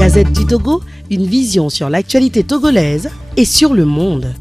Gazette du Togo, une vision sur l'actualité togolaise et sur le monde.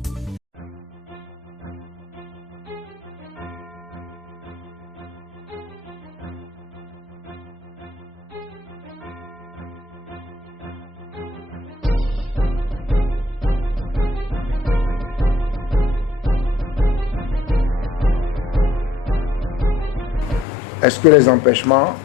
Est-ce que les empêchements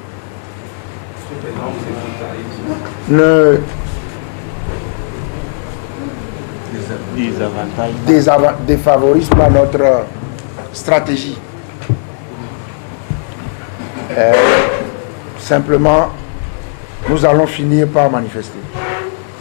ne défavorisent pas notre stratégie? Simplement, nous allons finir par manifester.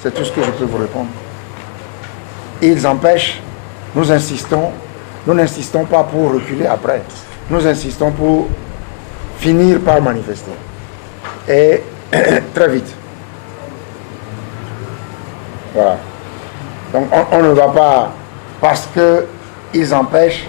C'est tout ce que je peux vous répondre. Ils empêchent, nous n'insistons pas pour reculer après. Nous insistons pour finir par manifester. Et très vite. Voilà. Donc on ne va pas, parce qu'ils empêchent,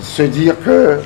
se dire que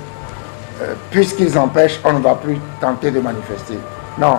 puisqu'ils empêchent, on ne va plus tenter de manifester. Non.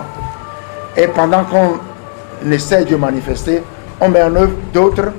Et pendant qu'on essaie de manifester, on met en œuvre d'autres,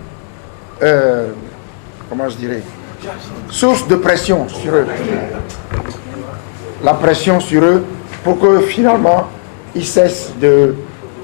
sources de pression sur eux. La pression sur eux pour que finalement ils cessent de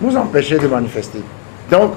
nous empêcher de manifester. Donc,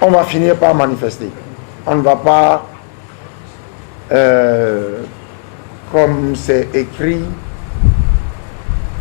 on va finir par manifester. On ne va pas, comme c'est écrit,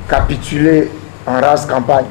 capituler en rase campagne.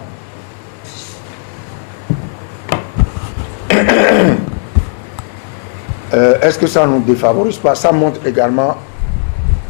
Est-ce que ça ne nous défavorise pas? Ça montre également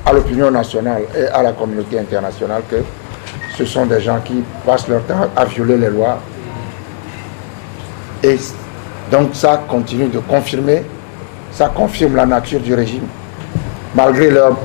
à l'opinion nationale et à la communauté internationale que ce sont des gens qui passent leur temps à violer les lois. Et donc ça continue de confirmer, ça confirme la nature du régime, malgré leur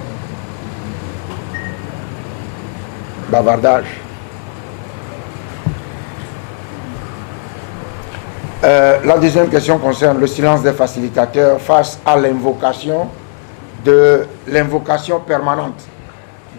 bavardage. La deuxième question concerne le silence des facilitateurs face à l'invocation permanente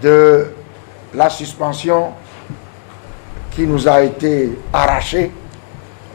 de la suspension qui nous a été arrachée,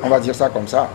on va dire ça comme ça,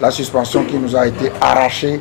la suspension qui nous a été arrachée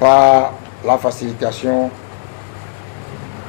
par la facilitation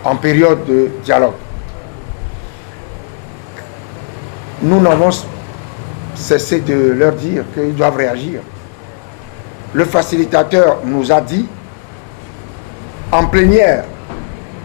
en période de dialogue. Nous n'avons cessé de leur dire qu'ils doivent réagir. Le facilitateur nous a dit en plénière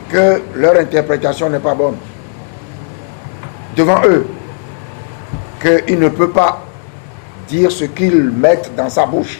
que leur interprétation n'est pas bonne. Devant eux, qu'il ne peut pas dire ce qu'ils mettent dans sa bouche.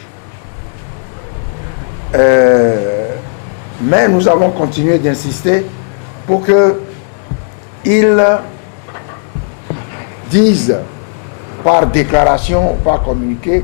Mais nous avons continué d'insister pour qu'ils disent par déclaration, par communiqué,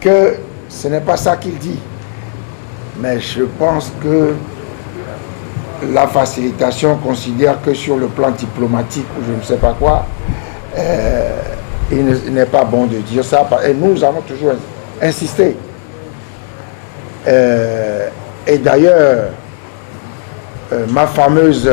que ce n'est pas ça qu'il dit. Mais je pense que la facilitation considère que sur le plan diplomatique ou je ne sais pas quoi, il n'est pas bon de dire ça. Et nous avons toujours insisté. Et d'ailleurs, ma fameuse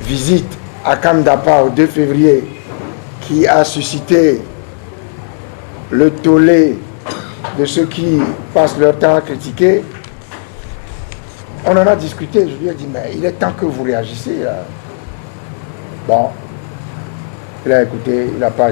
visite à Kandapa au 2 février, qui a suscité le tollé de ceux qui passent leur temps à critiquer, on en a discuté. Je lui ai dit, mais il est temps que vous réagissiez. Là. Bon, il a écouté, il n'a pas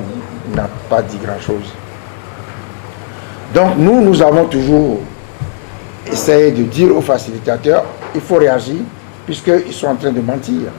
dit grand-chose. Donc nous avons toujours essayé de dire aux facilitateurs, il faut réagir, puisqu'ils sont en train de mentir.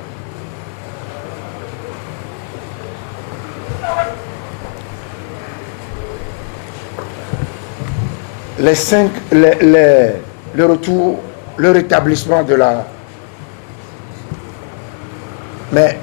Le retour, le rétablissement de la... Mais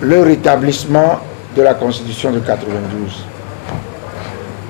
le rétablissement de la Constitution de 92,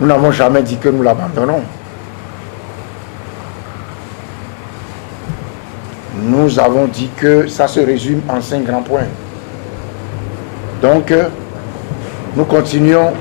nous n'avons jamais dit que nous l'abandonnons. Nous avons dit que ça se résume en 5 grands points. Donc, nous continuons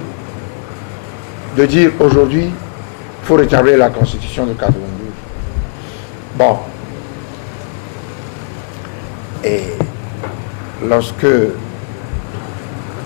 de dire aujourd'hui, il faut rétablir la Constitution de 92. Bon. Et lorsque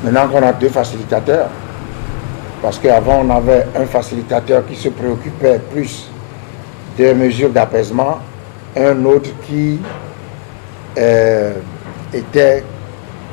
Maintenant qu'on a 2 facilitateurs, parce qu'avant on avait un facilitateur qui se préoccupait plus des mesures d'apaisement, un autre qui était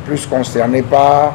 plus concerné par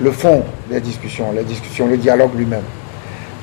le fond des discussions, le dialogue lui-même.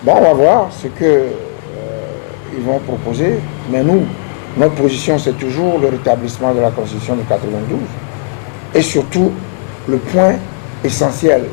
Bon, on va voir ce que ils vont proposer, mais nous, notre position, c'est toujours le rétablissement de la Constitution de 92, et surtout le point essentiel.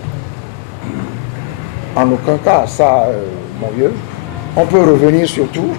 En aucun cas, ça, mon vieux, on peut revenir sur tout,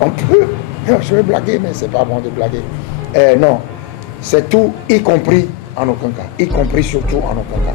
on peut, je vais blaguer, mais c'est pas bon de blaguer. Non, c'est tout, y compris en aucun cas, y compris surtout en aucun cas.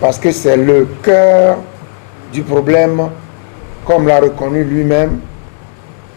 Parce que c'est le cœur du problème, comme l'a reconnu lui-même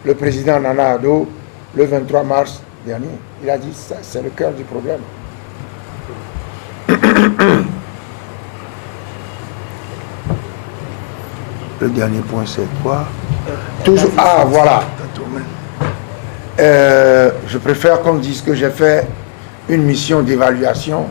le président Nana Addo le 23 mars dernier. Il a dit ça, c'est le cœur du problème. Le dernier point, c'est quoi? Toujours. Ah, voilà. Je préfère qu'on dise que j'ai fait une mission d'évaluation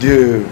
de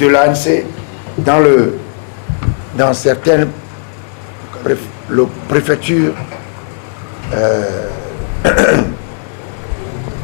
l'ANC dans certaines préfectures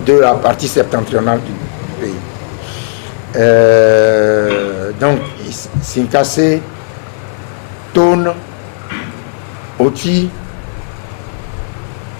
de la partie septentrionale du pays. Donc, Sinkassé, Tone, Oti,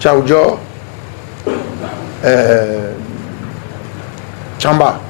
Tchaoudjo, Chamba,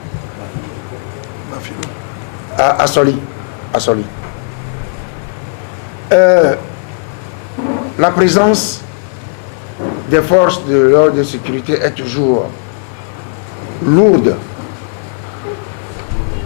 Assoli. La présence des forces de l'ordre de sécurité est toujours lourde,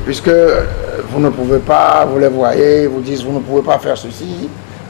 puisque vous ne pouvez pas, vous les voyez, vous dites vous ne pouvez pas faire ceci,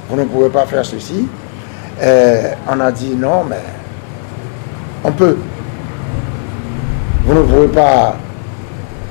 vous ne pouvez pas faire ceci. On a dit non, mais on peut. Vous ne pouvez pas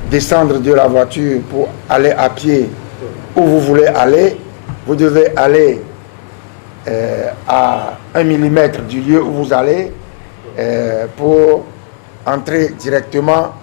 descendre de la voiture pour aller à pied où vous voulez aller. Vous devez aller à 1 millimètre du lieu où vous allez pour entrer directement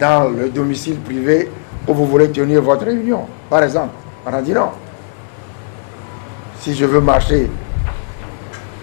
dans le domicile privé où vous voulez tenir votre réunion. Par exemple, on a dit non. Si je veux marcher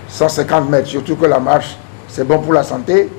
150 mètres, surtout que la marche, c'est bon pour la santé,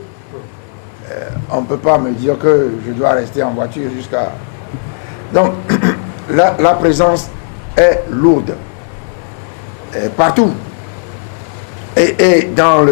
on ne peut pas me dire que je dois rester en voiture jusqu'à... Donc, la présence est lourde. Partout. Et dans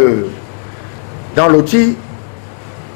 l'outil,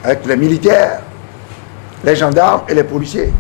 avec les militaires, les gendarmes et les policiers,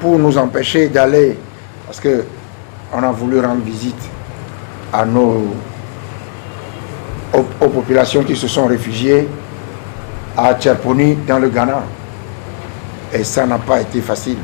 pour nous empêcher d'aller, parce qu'on a voulu rendre visite aux populations qui se sont réfugiées à Tcherponi dans le Ghana. Et ça n'a pas été facile.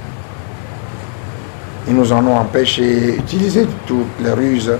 Ils nous en ont empêché d'utiliser toutes les ruses.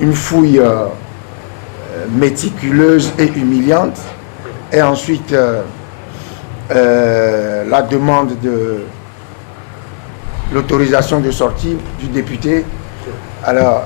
Une fouille méticuleuse et humiliante. Et ensuite, la demande de l'autorisation de sortie du député. Alors,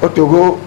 au Togo,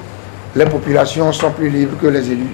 les populations sont plus libres que les élus.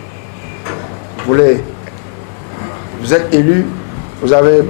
Vous êtes élu, vous avez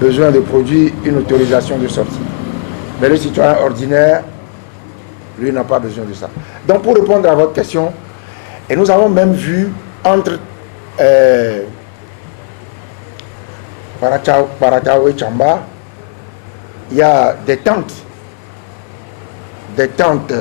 besoin de produire une autorisation de sortie. Mais le citoyen ordinaire, lui, n'a pas besoin de ça. Donc, pour répondre à votre question, et nous avons même vu entre Paratao et Chamba, il y a des tentes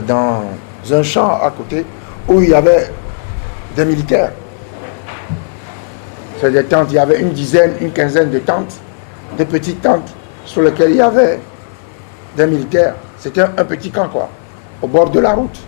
dans un champ à côté où il y avait des militaires. C'est des tentes, il y avait une quinzaine de tentes, des petites tentes sur lesquelles il y avait des militaires. C'était un petit camp, quoi, au bord de la route,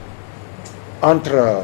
entre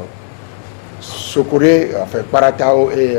Sokoré, enfin Paratao et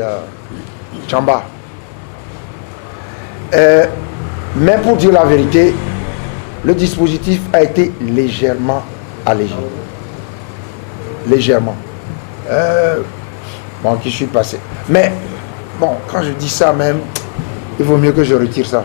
Chamba. Mais pour dire la vérité, le dispositif a été légèrement allégé. Légèrement. Qui suis passé. Mais, bon, quand je dis ça même, il vaut mieux que je retire ça.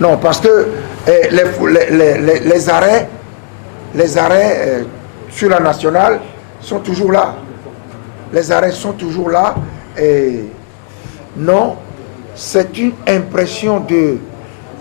Non, parce que les arrêts sur la nationale sont toujours là. les arrêts sont toujours là. Et non, c'est une impression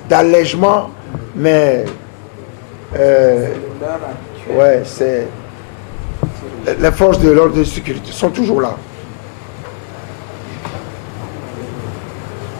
d'allègement, mais ouais, c'est les forces de l'ordre de sécurité sont toujours là.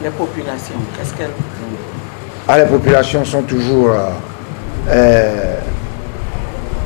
Les populations, qu'est-ce qu'elles font? Ah, les populations sont toujours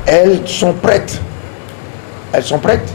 elles sont prêtes. Elles sont prêtes.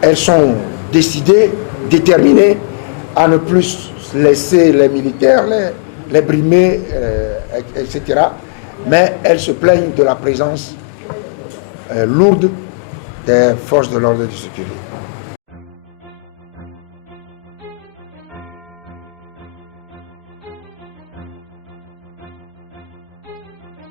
Elles sont décidées, déterminées à ne plus laisser les militaires les brimer, etc. Mais elles se plaignent de la présence lourde des forces de l'ordre et de sécurité.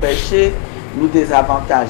Pêcher nous désavantage.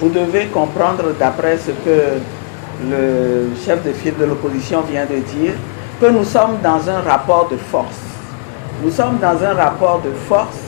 Vous devez comprendre, d'après ce que le chef de file de l'opposition vient de dire, que nous sommes dans un rapport de force. Nous sommes dans un rapport de force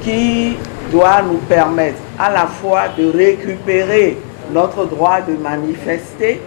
qui doit nous permettre à la fois de récupérer notre droit de manifester,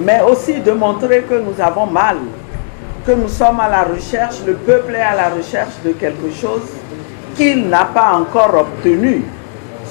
mais aussi de montrer que nous avons mal, que nous sommes à la recherche, le peuple est à la recherche de quelque chose qu'il n'a pas encore obtenu.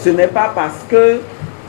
Ce n'est pas parce que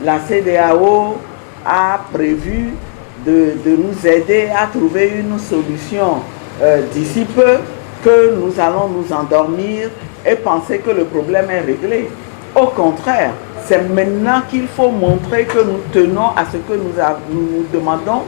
la CEDEAO a prévu de nous aider à trouver une solution d'ici peu que nous allons nous endormir et penser que le problème est réglé. Au contraire, c'est maintenant qu'il faut montrer que nous tenons à ce que nous demandons,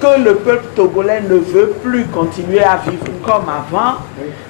que le peuple togolais ne veut plus continuer à vivre comme avant,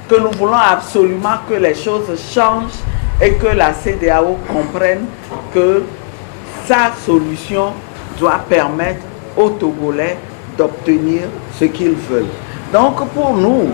que nous voulons absolument que les choses changent et que la CEDEAO comprenne que sa solution doit permettre aux Togolais d'obtenir ce qu'ils veulent. Donc pour nous,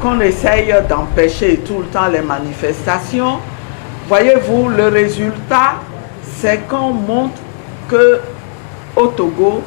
qu'on essaye d'empêcher tout le temps les manifestations, voyez-vous, le résultat, c'est qu'on montre que au Togo,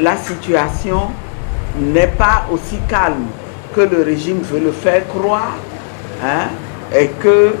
la situation n'est pas aussi calme que le régime veut le faire croire, hein, et que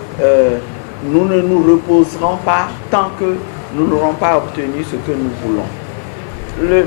nous ne nous reposerons pas tant que nous n'aurons pas obtenu ce que nous voulons.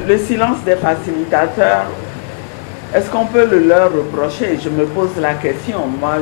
Le silence des facilitateurs, est-ce qu'on peut le leur reprocher? Je me pose la question. Moi,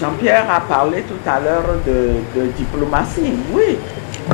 Jean-Pierre a parlé tout à l'heure de diplomatie. Oui,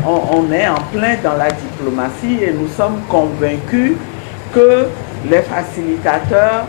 on est en plein dans la diplomatie et nous sommes convaincus que les facilitateurs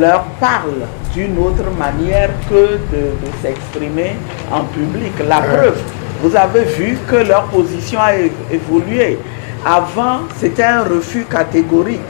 leur parlent d'une autre manière que de s'exprimer en public. La preuve, vous avez vu que leur position a évolué. Avant, c'était un refus catégorique.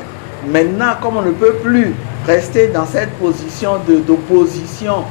Maintenant, comme on ne peut plus rester dans cette position d'opposition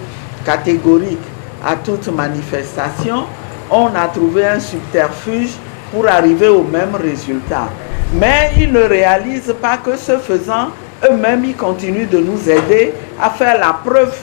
catégorique à toute manifestation, on a trouvé un subterfuge pour arriver au même résultat. Mais ils ne réalisent pas que ce faisant, eux-mêmes, ils continuent de nous aider à faire la preuve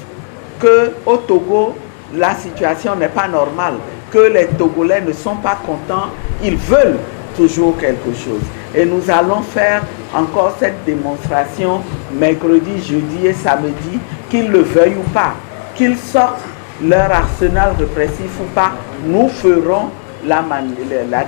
qu'au Togo, la situation n'est pas normale, que les Togolais ne sont pas contents, ils veulent toujours quelque chose. Et nous allons faire encore cette démonstration mercredi, jeudi et samedi, qu'ils le veuillent ou pas, qu'ils sortent leur arsenal répressif ou pas, nous ferons la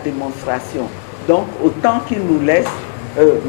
démonstration. Donc, autant qu'ils nous laissent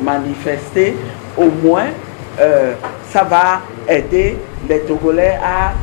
manifester, au moins, ça va aider les Togolais à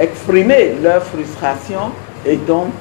exprimer leur frustration et donc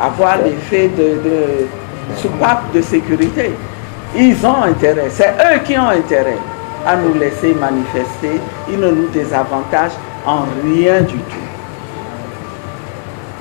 avoir l'effet de soupape de sécurité. Ils ont intérêt, c'est eux qui ont intérêt à nous laisser manifester. Ils ne nous désavantagent en rien du tout.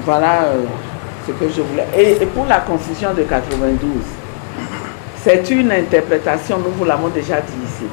Voilà ce que je voulais. Et pour la Constitution de 92, c'est une interprétation, nous vous l'avons déjà dit ici,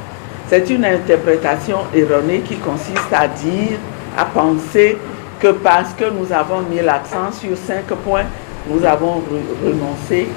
c'est une interprétation erronée qui consiste à dire, à penser que parce que nous avons mis l'accent sur 5 points, nous avons renoncé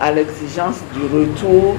à l'exigence du retour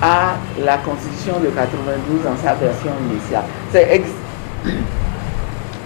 à la Constitution de 92 dans sa version initiale. C'est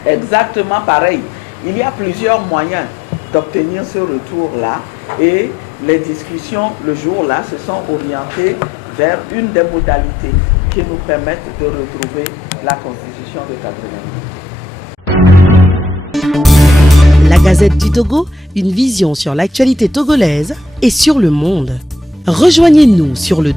exactement pareil. Il y a plusieurs moyens d'obtenir ce retour-là et les discussions le jour-là se sont orientées vers une des modalités qui nous permettent de retrouver la Constitution de 1982. La Gazette du Togo, une vision sur l'actualité togolaise et sur le monde. Rejoignez-nous sur le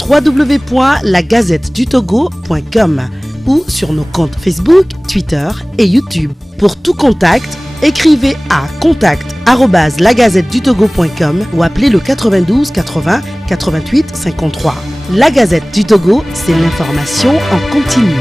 www.lagazettedutogo.com ou sur nos comptes Facebook, Twitter et YouTube. Pour tout contact, écrivez à contact@lagazettedutogo.com ou appelez le 92 80 88 53. La Gazette du Togo, c'est l'information en continu.